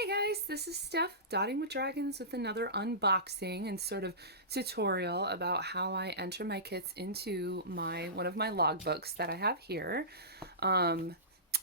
Hey guys, this is Steph, Dotting with Dragons, with another unboxing and sort of tutorial about how I enter my kits into one of my logbooks that I have here.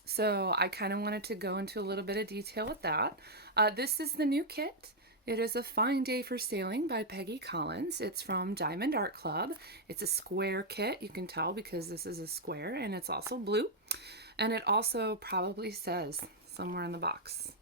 So I kind of wanted to go into a little bit of detail with that. This is the new kit. It is A Fine Day for Sailing by Peggy Collins. It's from Diamond Art Club. It's a square kit, you can tell because this is a square, and it's also blue. And it also probably says somewhere in the box.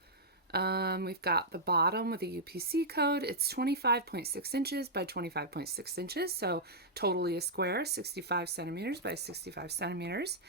We've got the bottom with a UPC code. It's 25.6 inches by 25.6 inches, so totally a square, 65 centimeters by 65 centimeters.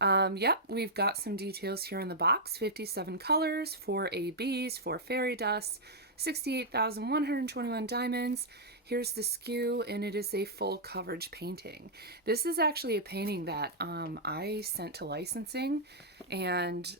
Yep, we've got some details here in the box. 57 colors, 4 ABs, 4 fairy dusts, 68,121 diamonds. Here's the SKU, and it is a full coverage painting. This is actually a painting that I sent to licensing, and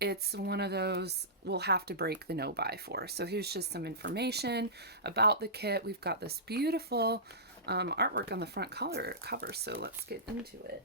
it's one of those we'll have to break the no-buy for. So here's just some information about the kit. We've got this beautiful artwork on the front cover, so let's get into it.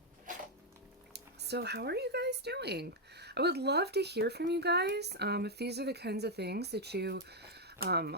So how are you guys doing? I would love to hear from you guys if these are the kinds of things that you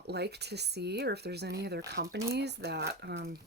like to see, or if there's any other companies that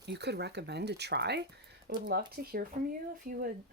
you could recommend to try. I would love to hear from you. If you would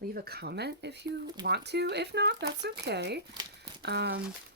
leave a comment if you want to. If not, that's okay.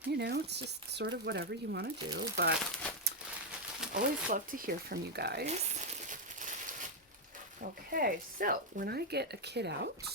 You know, it's just sort of whatever you want to do, but I always love to hear from you guys. Okay, so when I get a kit out,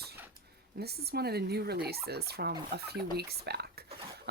and this is one of the new releases from a few weeks back.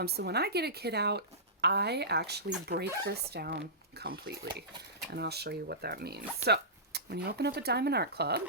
So when I get a kit out, I actually break this down completely, and I'll show you what that means. So when you open up a Diamond Art Club,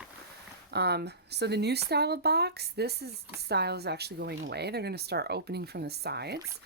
so the new style of box, the style is actually going away. They're going to start opening from the sides.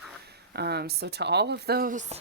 So to all of those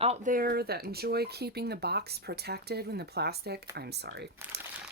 out there that enjoy keeping the box protected when the plastic, I'm sorry.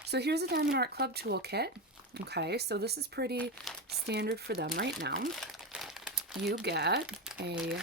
So here's a Diamond Art Club toolkit. Okay, so this is pretty standard for them right now. You get a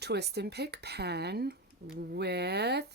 twist and pick pen with...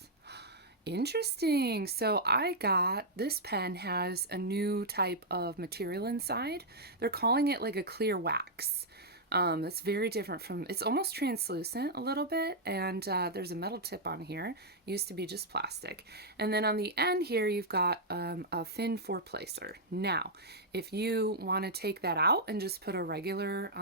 Interesting. So I got, this pen has a new type of material inside. They're calling it like a clear wax. It's very different from, it's almost translucent a little bit, and there's a metal tip on here. It used to be just plastic. And then on the end here, you've got a thin four-placer. Now, if you want to take that out and just put a regular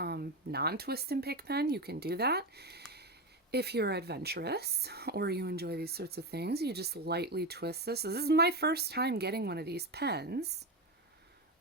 non-twist and pick pen, you can do that. If you're adventurous or you enjoy these sorts of things, you just lightly twist this. So this is my first time getting one of these pens.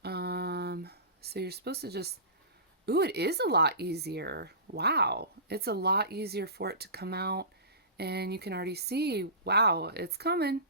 So you're supposed to just, ooh, it is a lot easier. Wow, it's a lot easier for it to come out, and you can already see, wow, it's coming.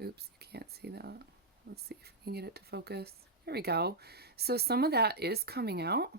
Oops, you can't see that. Let's see if we can get it to focus. There we go. So some of that is coming out.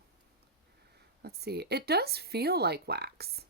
Let's see. It does feel like wax.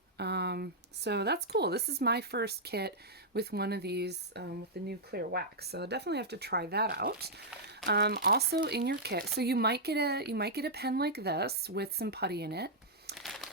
So that's cool. This is my first kit with one of these with the new clear wax, so definitely have to try that out. Also in your kit, so you might get a pen like this with some putty in it.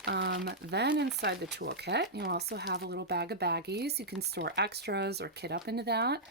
Then inside the toolkit, you also have a little bag of baggies. You can store extras or kit up into that.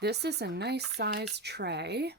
This is a nice size tray.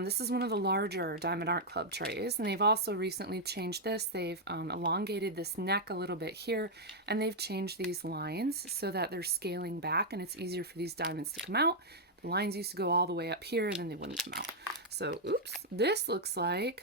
This is one of the larger Diamond Art Club trays, and they've also recently changed this. They've elongated this neck a little bit here, and they've changed these lines so that they're scaling back, and it's easier for these diamonds to come out. The lines used to go all the way up here, and then they wouldn't come out. So, oops, this looks like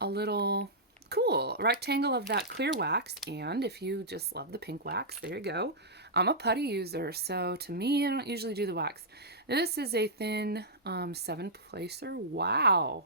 a little cool rectangle of that clear wax, and if you just love the pink wax, there you go. I'm a putty user, so to me, I don't usually do the wax. This is a thin 7-placer. Wow,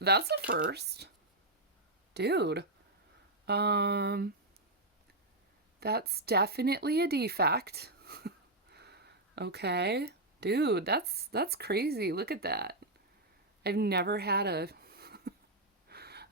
that's a first, dude. That's definitely a defect. Okay, dude, that's crazy. Look at that. I've never had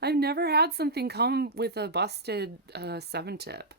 I've never had something come with a busted 7-tip.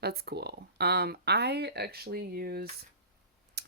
That's cool. I actually use,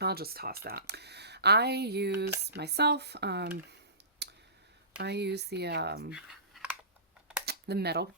I'll just toss that. I use myself, I use the metal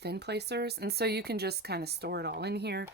thin placers, and so you can just kind of store it all in here.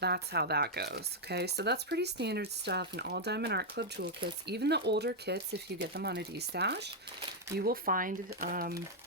That's how that goes. Okay, so that's pretty standard stuff in all Diamond Art Club toolkits. Even the older kits, if you get them on a D-stash, you will find,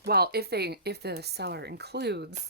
well, if the seller includes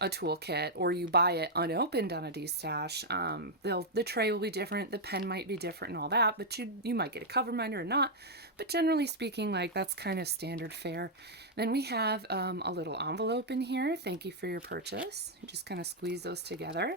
a toolkit or you buy it unopened on a D-stash, the tray will be different, the pen might be different and all that, but you might get a cover binder or not. But generally speaking, like that's kind of standard fare. Then we have a little envelope in here. Thank you for your purchase. You just kind of squeeze those together.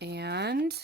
And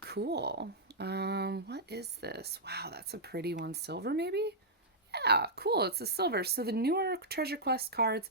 cool. What is this? Wow, that's a pretty one. Silver maybe? Yeah, cool. It's a silver. So the newer Treasure Quest cards,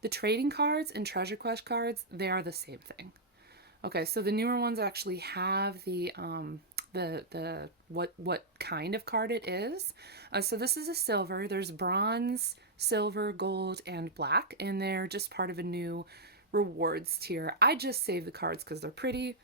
the trading cards and Treasure Quest cards, they are the same thing. Okay, so the newer ones actually have the what kind of card it is. So this is a silver. There's bronze, silver, gold, and black, and they're just part of a new rewards tier. I just save the cards because they're pretty.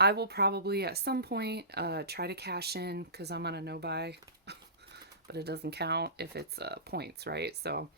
I will probably at some point try to cash in because I'm on a no-buy, but it doesn't count if it's points, right? So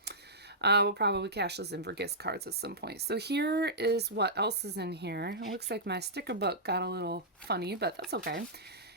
we'll probably cash those in for gift cards at some point. So here is what else is in here. It looks like my sticker book got a little funny, but that's okay.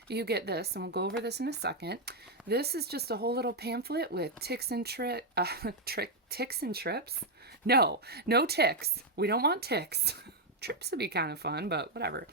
You get this, and we'll go over this in a second. This is just a whole little pamphlet with ticks and ticks and trips. No ticks. We don't want ticks. Trips would be kind of fun, but whatever.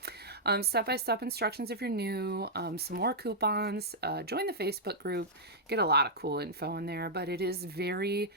Step-by-step instructions if you're new, some more coupons, join the Facebook group, get a lot of cool info in there, but it is very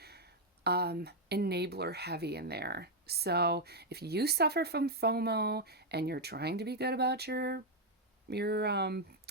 enabler heavy in there. So if you suffer from FOMO and you're trying to be good about your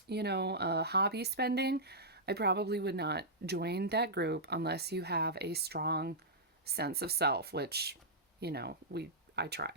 hobby spending, I probably would not join that group unless you have a strong sense of self, which, I try.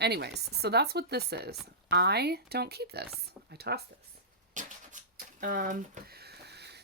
Anyways, so that's what this is. I don't keep this. I toss this.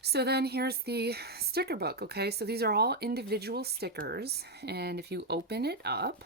So then here's the sticker book, okay? So these are all individual stickers, and if you open it up,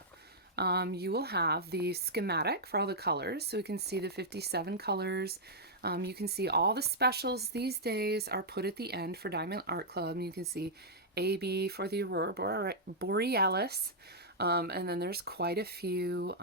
you will have the schematic for all the colors, so you can see the 57 colors. You can see all the specials these days are put at the end for Diamond Art Club. You can see AB for the Aurora Borealis, and then there's quite a few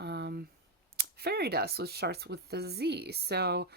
fairy dust, which starts with the Z. So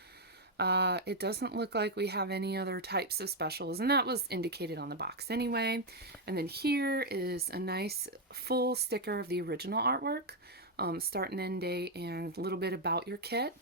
it doesn't look like we have any other types of specials, and that was indicated on the box anyway. And then here is a nice full sticker of the original artwork, start and end date, and a little bit about your kit.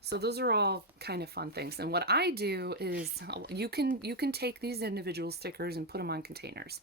So those are all kind of fun things. And what I do is you can take these individual stickers and put them on containers.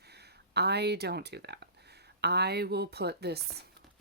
I don't do that. I will put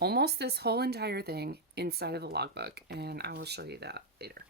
almost this whole entire thing inside of the logbook, and I will show you that later.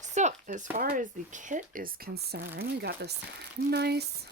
So as far as the kit is concerned, we got this nice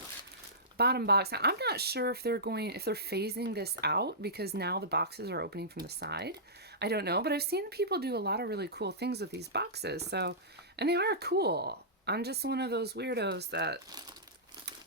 bottom box. Now I'm not sure if they're phasing this out because now the boxes are opening from the side. I don't know, but I've seen people do a lot of really cool things with these boxes. So, and they are cool. I'm just one of those weirdos that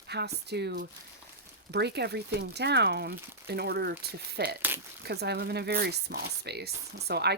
has to break everything down in order to fit because I live in a very small space. So I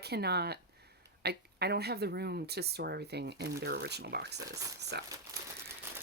don't have the room to store everything in their original boxes. So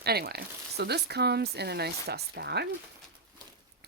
anyway, so this comes in a nice dust bag.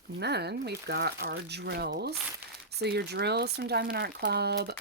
And then we've got our drills. So your drills from Diamond Art Club,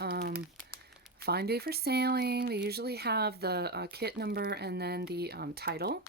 Fine Day for Sailing. They usually have the kit number and then the title.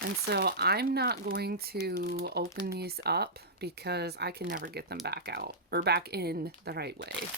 And so I'm not going to open these up because I can never get them back out or back in the right way.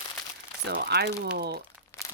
So I will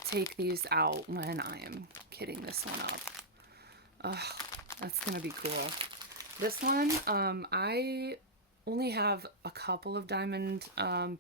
take these out when I am kitting this one up. That's going to be cool. This one, I only have a couple of diamond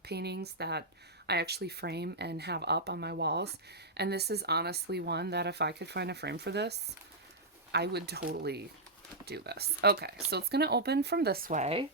paintings that I actually frame and have up on my walls. And this is honestly one that if I could find a frame for this, I would totally do this. Okay, so it's going to open from this way.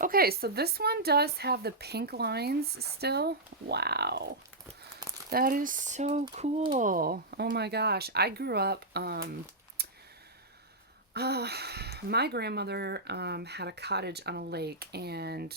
Okay, so this one does have the pink lines still. Wow. That is so cool. Oh my gosh. I grew up, my grandmother had a cottage on a lake, and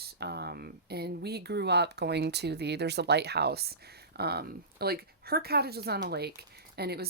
we grew up going to there's a lighthouse. Like her cottage was on a lake, and what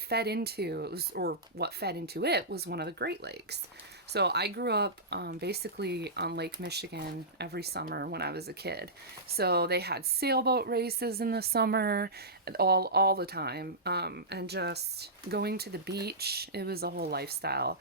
fed into it was one of the Great Lakes. So I grew up basically on Lake Michigan every summer when I was a kid. So they had sailboat races in the summer, all the time, and just going to the beach. It was a whole lifestyle.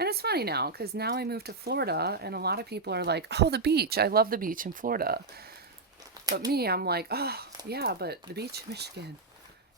And it's funny now because now I moved to Florida, and a lot of people are like, "Oh, the beach! I love the beach in Florida." But me, I'm like, oh, yeah, but the beach in Michigan,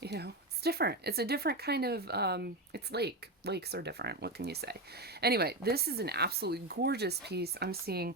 you know, it's different. It's a different kind of, it's lake. Lakes are different. What can you say? Anyway, this is an absolutely gorgeous piece. I'm seeing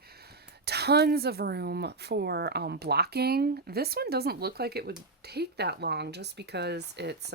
tons of room for blocking. This one doesn't look like it would take that long just because it's,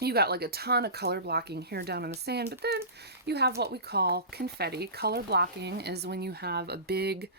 you got like a ton of color blocking here down in the sand, but then you have what we call confetti. Color blocking is when you have a big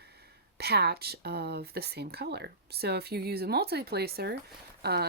patch of the same color. So if you use a multi-placer,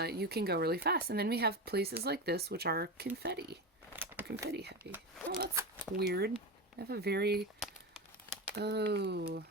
you can go really fast. And then we have places like this, which are confetti heavy. Oh, that's weird. I have a very, oh,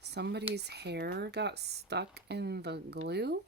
somebody's hair got stuck in the glue.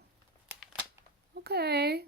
Okay.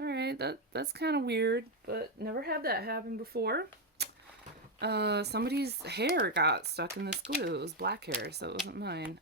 All right, that's kind of weird, but never had that happen before. Somebody's hair got stuck in this glue. It was black hair, so it wasn't mine.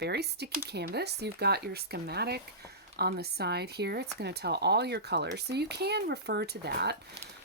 Very sticky canvas. You've got your schematic on the side here. It's going to tell all your colors, so you can refer to that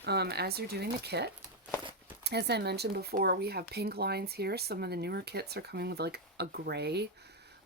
as you're doing the kit. As I mentioned before, we have pink lines here. Some of the newer kits are coming with like a gray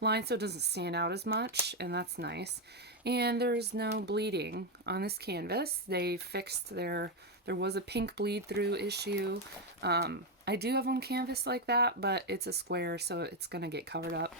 line, so it doesn't stand out as much, and that's nice. And there's no bleeding on this canvas. They fixed there was a pink bleed through issue. I do have one canvas like that, but it's a square, so it's gonna get covered up.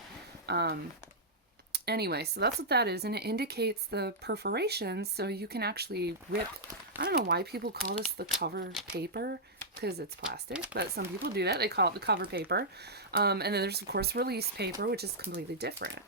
Anyway, so that's what that is, and it indicates the perforations, so you can actually rip. I don't know why people call this the cover paper, because it's plastic, but some people do that. They call it the cover paper. And then there's, of course, release paper, which is completely different.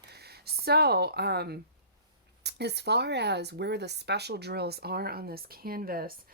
So, as far as where the special drills are on this canvas,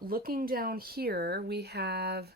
looking down here, we have,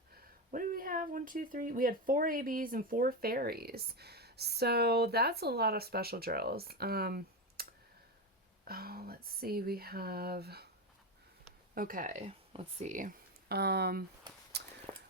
what do we have? 1, 2, 3. We had 4 ABs and 4 fairies. So that's a lot of special drills. Oh, let's see. We have, okay, let's see.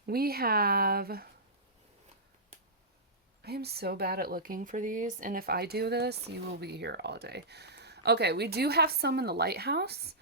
We have, I am so bad at looking for these, and if I do this, you will be here all day. Okay, we do have some in the lighthouse.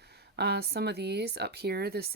Some of these up here, this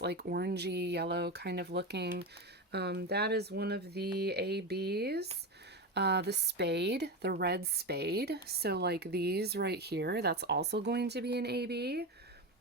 like orangey yellow kind of looking, that is one of the ABs. The spade, the red spade. So like these right here, that's also going to be an AB.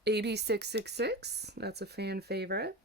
AB 666, that's a fan favorite.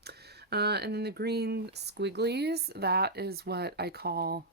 And then the green squigglies, that is what I call,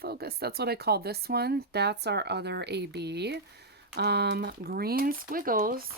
focus, that's what I call this one. That's our other AB. Green squiggles,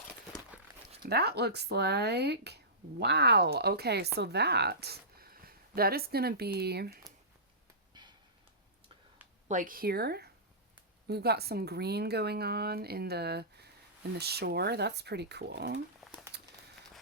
that looks like, wow, okay, so that is gonna be like here. We've got some green going on in the shore. That's pretty cool.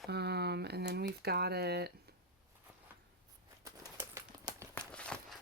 And then we've got it,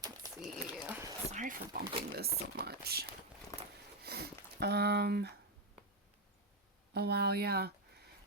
let's see, sorry for bumping this so much. Oh wow, yeah,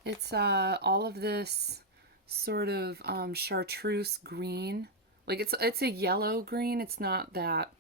it's all of this sort of chartreuse green, like it's a yellow green. It's not that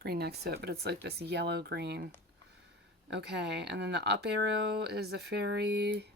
green next to it, but it's like this yellow green. Okay, and then the up arrow is a fairy.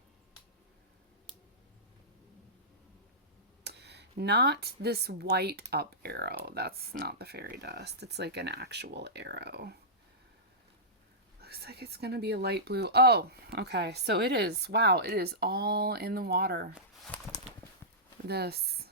Not this white up arrow. That's not the fairy dust. It's like an actual arrow. Looks like it's gonna be a light blue. Oh, okay. So it is. Wow, it is all in the water. This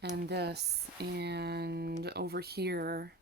and this and over here.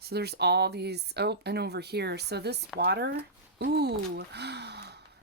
So there's all these. Oh, and over here. So this water. Ooh.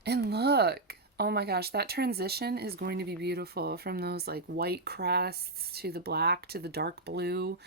And look. Oh my gosh, that transition is going to be beautiful from those like white crests to the black to the dark blue.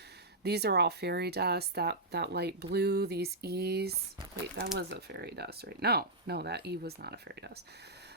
These are all fairy dust, that light blue, these E's. Wait, that was a fairy dust, right? No, that E was not a fairy dust.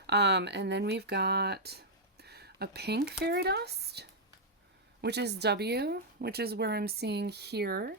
And then we've got a pink fairy dust, which is W, which is where I'm seeing here.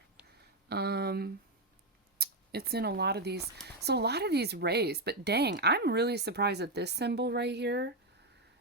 It's in a lot of these. So a lot of these rays, but dang, I'm really surprised that this symbol right here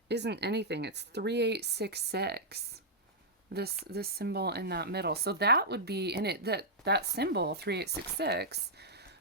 isn't anything. It's 3866. This symbol in that middle. So that would be in it, that symbol 3866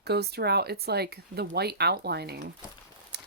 goes throughout. It's like the white outlining,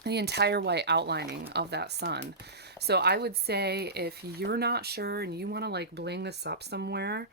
the entire white outlining of that sun. So I would say if you're not sure and you want to like bling this up somewhere,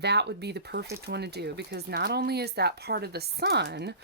that would be the perfect one to do, because not only is that part of the sun,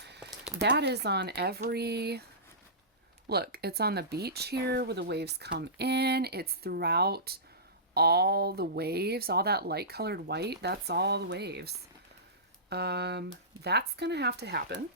that is on every, look, it's on the beach here where the waves come in. It's throughout all the waves, all that light colored white, that's all the waves. That's gonna have to happen.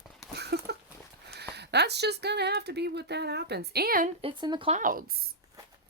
That's just gonna have to be what that happens. And it's in the clouds.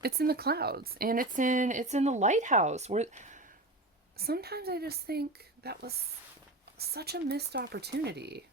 It's in the clouds, and it's in the lighthouse, where sometimes I just think that was such a missed opportunity.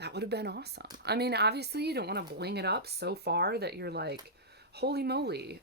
That would have been awesome. I mean, obviously you don't want to bling it up so far that you're like, holy moly.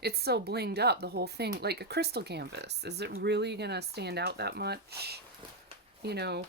It's so blinged up, the whole thing, like a crystal canvas. Is it really gonna stand out that much? You know,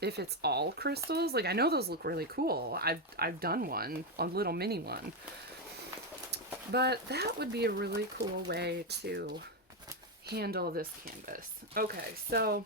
if it's all crystals. Like, I know those look really cool. I've done one, a little mini one. But that would be a really cool way to handle this canvas. Okay, so,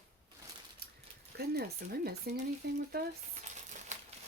goodness, am I missing anything with this?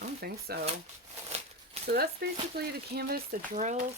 I don't think so. So that's basically the canvas, the drills.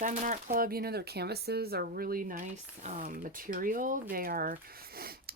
Diamond Art Club, you know, their canvases are really nice material. They are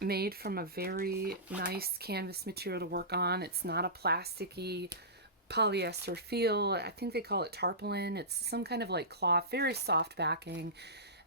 made from a very nice canvas material to work on. It's not a plasticky polyester feel. I think they call it tarpaulin. It's some kind of like cloth, very soft backing,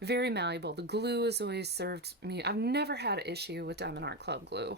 very malleable. The glue has always served me. I've never had an issue with Diamond Art Club glue.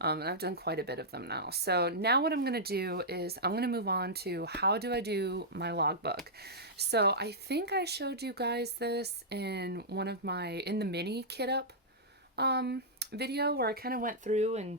And I've done quite a bit of them now. So now what I'm going to do is I'm going to move on to how do I do my logbook. So I think I showed you guys this in one of my, in the mini kit up video, where I kind of went through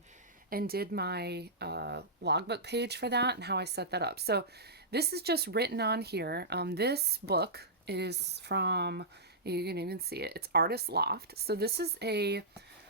and did my logbook page for that and how I set that up. So this is just written on here. This book is from, you can even see it, it's Artist Loft. So this is a,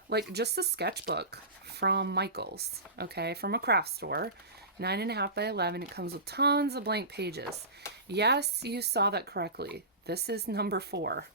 like, just a sketchbook from Michael's, okay, from a craft store, 9.5 by 11. It comes with tons of blank pages. Yes, you saw that correctly. This is number 4.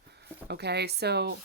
Okay, so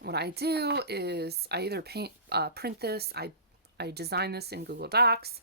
what I do is I either print this, I design this in Google Docs,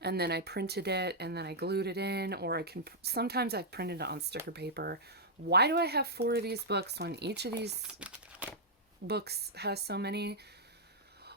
and then I printed it and then I glued it in, or I can, sometimes I've printed it on sticker paper. Why do I have 4 of these books when each of these books has so many?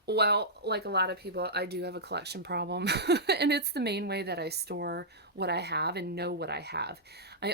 Well, like a lot of people, I do have a collection problem, and it's the main way that I store what I have and know what I have. I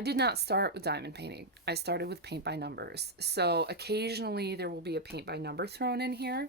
did not start with diamond painting. I started with paint by numbers. So occasionally there will be a paint by number thrown in here.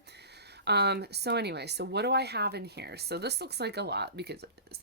So anyway, so what do I have in here? So this looks like a lot because it is.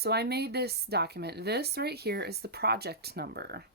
So I made this document. This right here is the project number.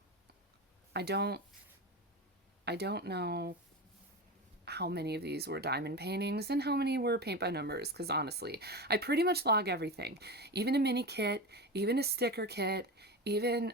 I don't know how many of these were diamond paintings and how many were paint by numbers, because honestly, I pretty much log everything, even a mini kit, even a sticker kit, even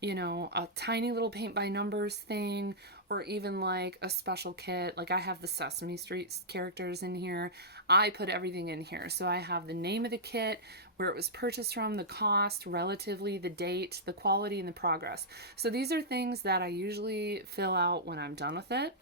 you know, a tiny little paint by numbers thing, or even like a special kit. Like I have the Sesame Street characters in here. I put everything in here. So I have the name of the kit, where it was purchased from, the cost, relatively, the date, the quality, and the progress. So these are things that I usually fill out when I'm done with it.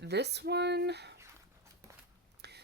This one,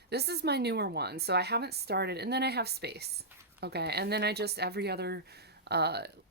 this is my newer one, so I haven't started, and then I have space, okay, and then I just, every other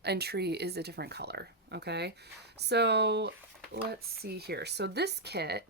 entry is a different color, okay. So let's see here. So this kit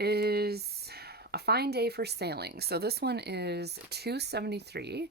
is a fine day for sailing. So this one is $273,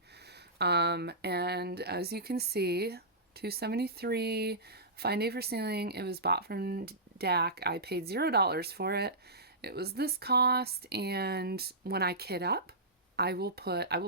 and as you can see, $273, fine day for sailing. It was bought from DAC. I paid $0 for it. It was this cost, and when I kit up, I will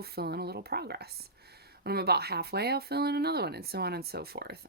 fill in a little progress. When I'm about halfway, I'll fill in another one, and so on and so forth.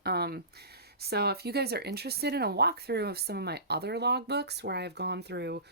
So if you guys are interested in a walkthrough of some of my other logbooks, where I've gone through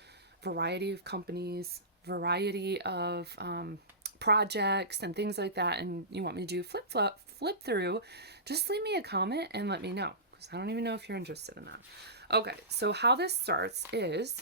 a variety of companies, variety of projects and things like that, and you want me to do flip through, just leave me a comment and let me know, because I don't even know if you're interested in that. Okay, so how this starts is,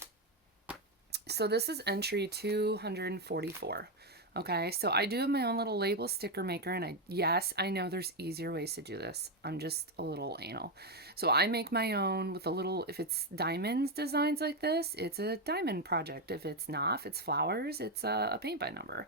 so this is entry 244. Okay, so I do have my own little label sticker maker, and yes, I know there's easier ways to do this. I'm just a little anal. So I make my own with a little, if it's diamonds designs like this, it's a diamond project. If it's not, if it's flowers, it's a paint by number.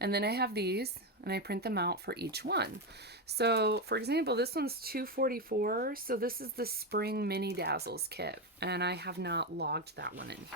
And then I have these, and I print them out for each one. So, for example, this one's $2.44. So this is the Spring Mini Dazzles kit, and I have not logged that one in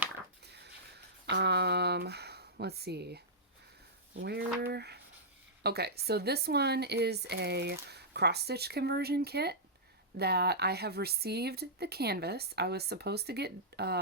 here. Let's see. Where? Okay, so this one is a cross-stitch conversion kit that I have received the canvas. I was supposed to get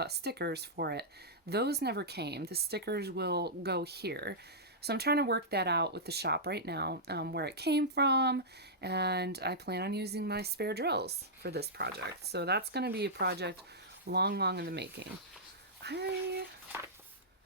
stickers for it. Those never came. The stickers will go here. So I'm trying to work that out with the shop right now, where it came from, and I plan on using my spare drills for this project. So that's going to be a project long, long in the making.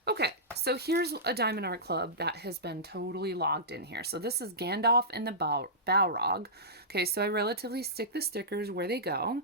Okay, so here's a Diamond Art Club that has been totally logged in here. So this is Gandalf and the Balrog. Okay, so I relatively stick the stickers where they go.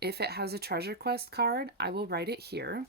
If it has a treasure quest card, I will write it here.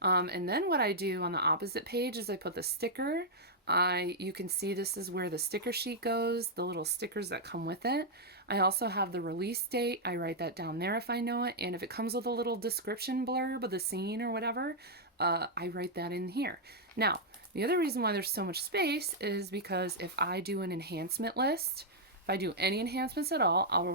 And then what I do on the opposite page is I put the sticker. You can see this is where the sticker sheet goes, the little stickers that come with it. I also have the release date. I write that down there if I know it. And if it comes with a little description blurb of the scene or whatever, I write that in here. Now, the other reason why there's so much space is because if I do an enhancement list, if I do any enhancements at all, I will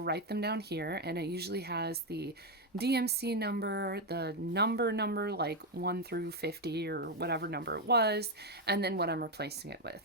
write them down here, and it usually has the DMC number, the number like 1 through 50 or whatever number it was, and then what I'm replacing it with.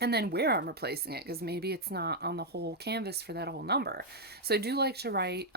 And then where I'm replacing it, because maybe it's not on the whole canvas for that whole number. So I do like to write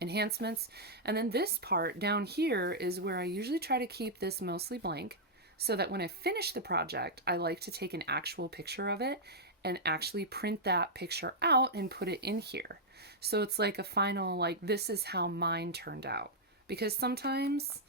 enhancements. And then this part down here is where I usually try to keep this mostly blank, so that when I finish the project, I like to take an actual picture of it and actually print that picture out and put it in here. So it's like a final, like, this is how mine turned out. Because sometimes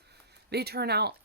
they turn out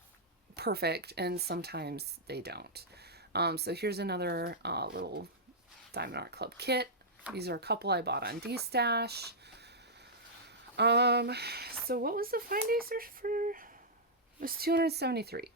perfect and sometimes they don't. So here's another little Diamond Art Club kit. These are a couple I bought on D-Stash. So what was the find day search for? It was 273.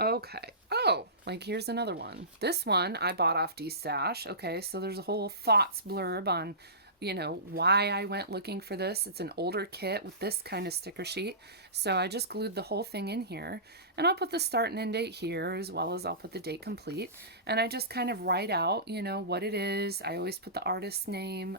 Okay. Oh, like here's another one. This one I bought off D-Stash. Okay, so there's a whole thoughts blurb on, you know, why I went looking for this. It's an older kit with this kind of sticker sheet. So I just glued the whole thing in here. And I'll put the start and end date here, as well as I'll put the date complete. And I just kind of write out, you know, what it is. I always put the artist's name,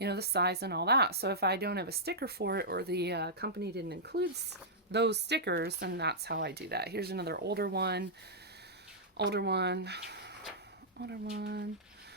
you know, the size and all that. So if I don't have a sticker for it, or the company didn't include those stickers, then that's how I do that. Here's another older one.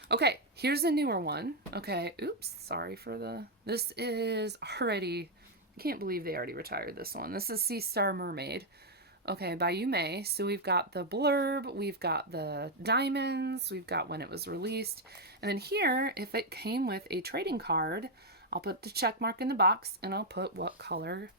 Okay, here's a newer one. Okay, oops, sorry for the, this is already, I can't believe they already retired this one. This is Sea Star Mermaid. Okay, by You May. So we've got the blurb, we've got the diamonds, we've got when it was released. And then here, if it came with a trading card, I'll put the check mark in the box and I'll put what color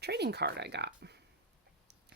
trading card I got.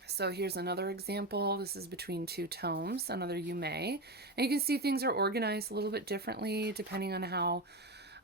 So here's another example. This is between two tomes, another You May. And you can see things are organized a little bit differently depending on how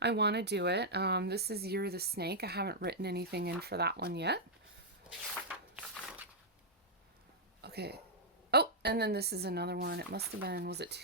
I want to do it. This is Year of the Snake. I haven't written anything in for that one yet. Okay. Oh, and then this is another one. It must have been, was it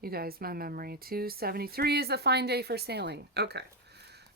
you guys, my memory. 273 is a fine day for sailing. Okay.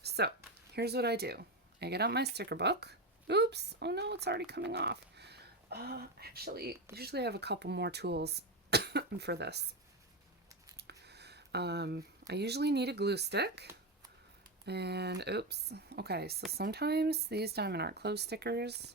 So here's what I do. I get out my sticker book. Oops. Oh no, it's already coming off. Actually, usually I have a couple more tools for this. I usually need a glue stick. And oops. Okay, so sometimes these Diamond Art Club stickers,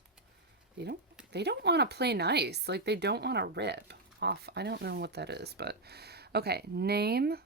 they don't want to play nice. Like, they don't want to rip off. I don't know what that is, but okay. Name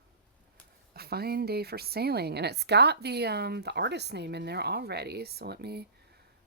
a fine day for sailing, and it's got the artist name in there already. So let me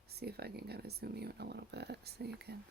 see if I can kind of zoom you in a little bit so you can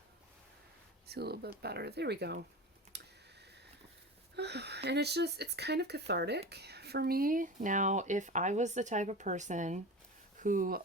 see a little bit better. There we go. And it's kind of cathartic for me. Now, if I was the type of person who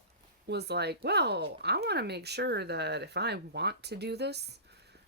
was like, well, I want to make sure that if I want to do this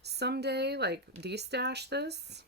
someday, like de-stash this,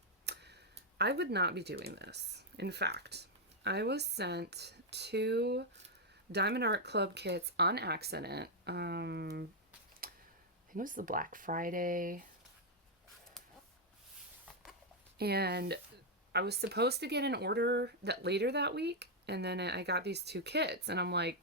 I would not be doing this. In fact, I was sent 2 Diamond Art Club kits on accident. I think it was the Black Friday. And I was supposed to get an order that later that week, and then I got these 2 kits, and I'm like,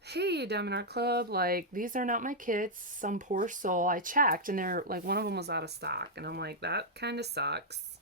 hey, Diamond Art Club, like, these are not my kits. Some poor soul. I checked, and they're, like, one of them was out of stock. And I'm like, that kind of sucks.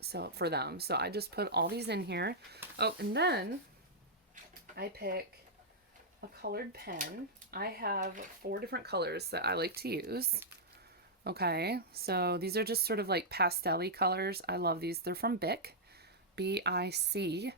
So, for them. So I just put all these in here. Oh, and then I pick a colored pen. I have 4 different colors that I like to use. Okay, so these are just sort of like pastel-y colors. I love these. They're from Bic, B-I-C.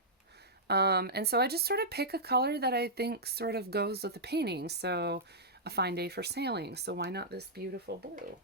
And so I just sort of pick a color that I think sort of goes with the painting. So a fine day for sailing. So why not this beautiful blue?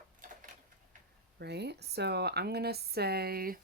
Right? So I'm going to say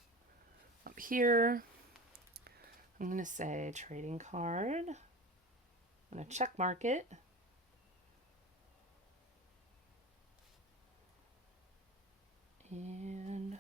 up here, I'm going to say trading card. I'm going to check mark it. And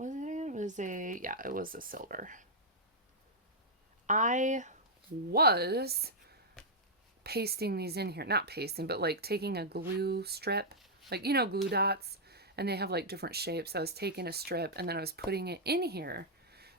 it was a silver. I was pasting these in here. Not pasting, but like taking a glue strip. Like, you know, glue dots. And they have like different shapes. I was taking a strip and then I was putting it in here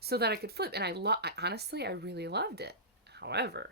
so that I could flip. And I honestly, I really loved it. However,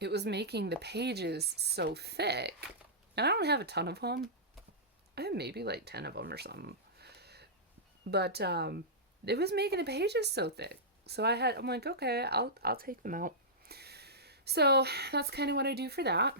it was making the pages so thick. And I don't have a ton of them. I have maybe like 10 of them or something. But it was making the pages so thick. So I'm like, okay, I'll take them out. So that's kind of what I do for that.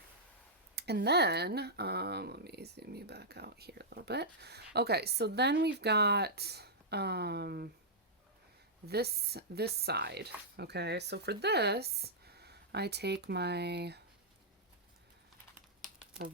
And then, let me zoom you back out here a little bit. Okay, so then we've got this side. Okay, so for this, I take my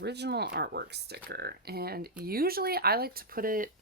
original artwork sticker, and usually I like to put it,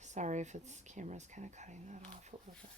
sorry if it's camera's kind of cutting that off a little bit.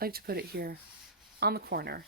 I like to put it here on the corner.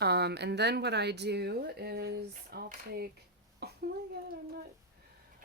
And then what I do is I'll take, oh my god,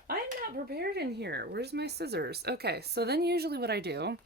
I'm not prepared in here. Where's my scissors? Okay, so then usually what I do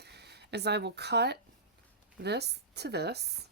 is I will cut this to this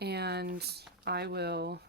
and I will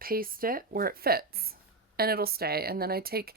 paste it where it fits and it'll stay. And then I take,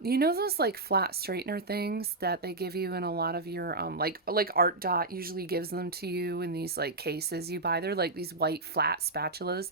you know those like flat straightener things that they give you in a lot of your, like Art Dot usually gives them to you in these like cases you buy. They're like these white flat spatulas.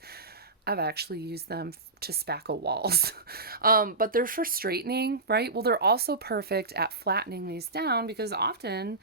I've actually used them to spackle walls. But they're for straightening, right? Well, they're also perfect at flattening these down because often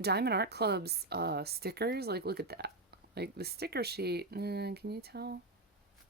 Diamond Art Club's stickers, like look at that. Like the sticker sheet, can you tell?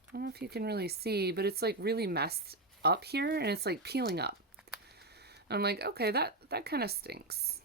I don't know if you can really see, but it's like really messed up here and it's like peeling up. And I'm like, okay, that kind of stinks.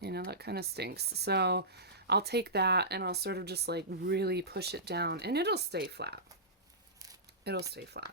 You know, that kind of stinks. So I'll take that and I'll sort of just like really push it down and it'll stay flat. It'll stay flat.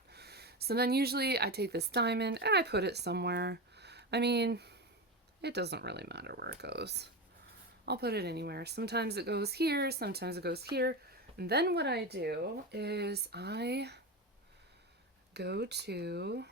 So then usually I take this diamond and I put it somewhere. I mean, it doesn't really matter where it goes. I'll put it anywhere. Sometimes it goes here, sometimes it goes here. And then what I do is I go to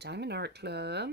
Diamond Art Club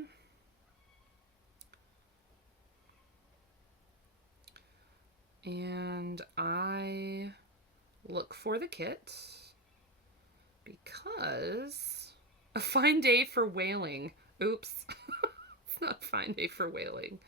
and I look for the kit because a fine day for whaling. Oops. It's not a fine day for whaling.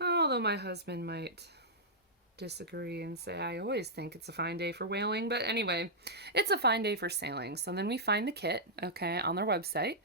Although my husband might disagree and say I always think it's a fine day for whaling, but anyway, it's a fine day for sailing. So then we find the kit, okay, on their website.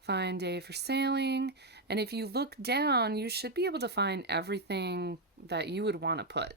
Fine day for sailing. And if you look down, you should be able to find everything that you would want to put.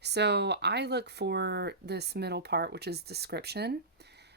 So I look for this middle part, which is description.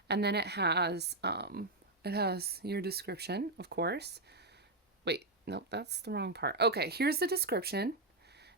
And then it has your description, of course. Wait, nope, that's the wrong part. Okay, here's the description.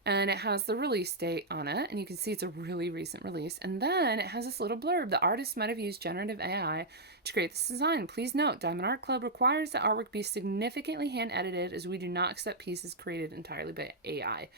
And it has the release date on it. And you can see it's a really recent release. And then it has this little blurb. The artist might have used generative AI to create this design. Please note, Diamond Art Club requires that artwork be significantly hand-edited as we do not accept pieces created entirely by AI.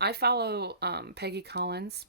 I follow Peggy Collins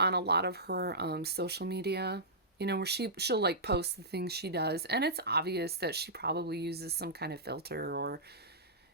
on a lot of her social media, you know, where she'll like post the things she does. And it's obvious that she probably uses some kind of filter or,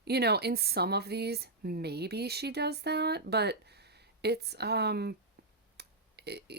you know, in some of these, maybe she does that, but it's,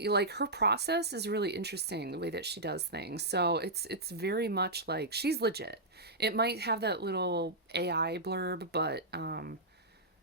like her process is really interesting, the way that she does things. So it's very much like she's legit. It might have that little AI blurb, but,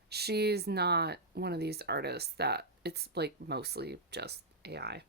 she's not one of these artists that it's like mostly just AI.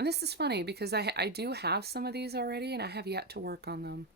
And this is funny because I do have some of these already and I have yet to work on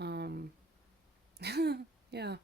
them. Yeah.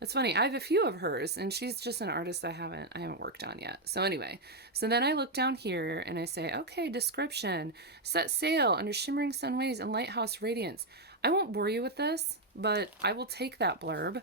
It's funny. I have a few of hers, and she's just an artist I haven't worked on yet. So anyway, so then I look down here and I say, okay, description, set sail under shimmering sun waves and lighthouse radiance. I won't bore you with this, but I will take that blurb,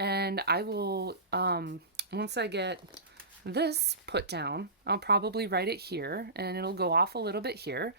and I will once I get this put down, I'll probably write it here, and it'll go off a little bit here.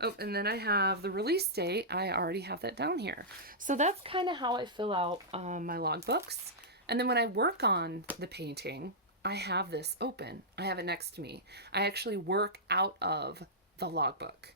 Oh, and then I have the release date. I already have that down here. So that's kind of how I fill out my logbooks. And then when I work on the painting, I have this open. I have it next to me. I actually work out of the logbook.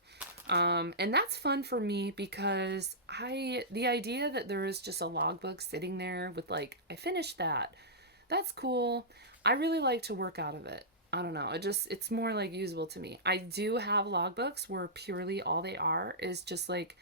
And that's fun for me because the idea that there is just a logbook sitting there with like, I finished that. That's cool. I really like to work out of it. I don't know. It's more like usable to me. I do have logbooks where purely all they are is just like,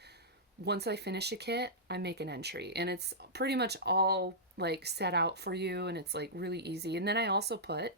once I finish a kit, I make an entry, and it's pretty much all like set out for you, and it's like really easy. And then I also put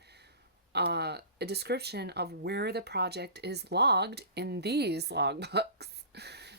a description of where the project is logged in these logbooks.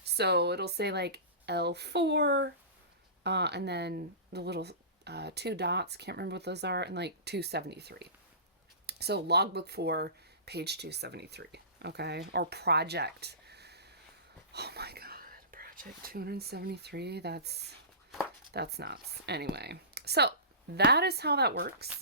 So it'll say like L4, and then the little 2 dots, can't remember what those are, and like 273. So logbook 4, page 273, okay? Or project. Oh my God, project 273, that's nuts. Anyway, so that is how that works.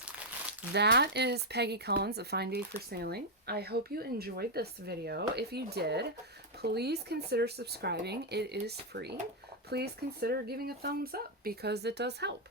That is Peggy Collins, A Fine Day for Sailing. I hope you enjoyed this video. If you did, please consider subscribing. It is free. Please consider giving a thumbs up because it does help.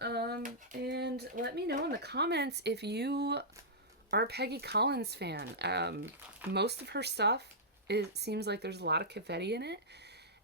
And let me know in the comments if you are a Peggy Collins fan. Most of her stuff, it seems like there's a lot of confetti in it.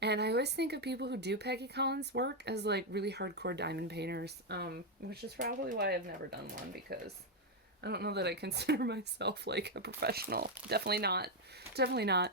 And I always think of people who do Peggy Collins work as like really hardcore diamond painters, which is probably why I've never done one, because I don't know that I consider myself like a professional. Definitely not. Definitely not.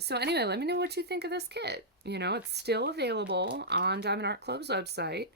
So anyway, let me know what you think of this kit. You know, it's still available on Diamond Art Club's website.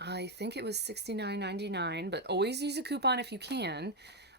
I think it was $69.99, but always use a coupon if you can.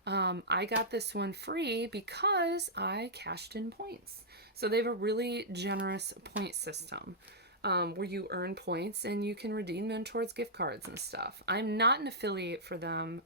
I got this one free because I cashed in points. So they have a really generous point system where you earn points and you can redeem them towards gift cards and stuff. I'm not an affiliate for them.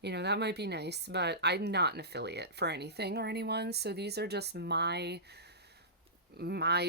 You know, that might be nice, but I'm not an affiliate for anything or anyone. So these are just my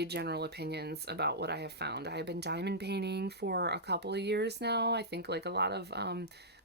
general opinions about what I have found. I have been diamond painting for a couple of years now. I think like a lot of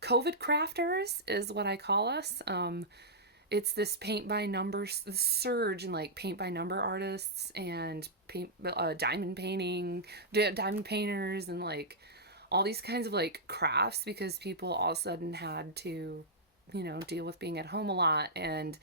COVID crafters is what I call us. It's this paint by numbers, the surge in like paint by number artists and diamond painting, diamond painters, and like all these kinds of like crafts, because people all of a sudden had to, you know, deal with being at home a lot and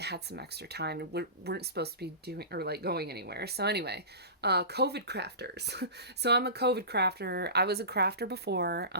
had some extra time and weren't supposed to be doing or like going anywhere. So anyway, COVID crafters. So I'm a COVID crafter. I was a crafter before,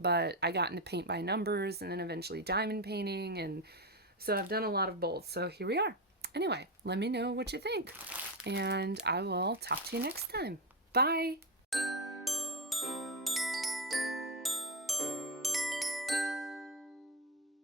but I got into paint by numbers and then eventually diamond painting, and so I've done a lot of both. So here we are. Anyway, let me know what you think, and I will talk to you next time. Bye.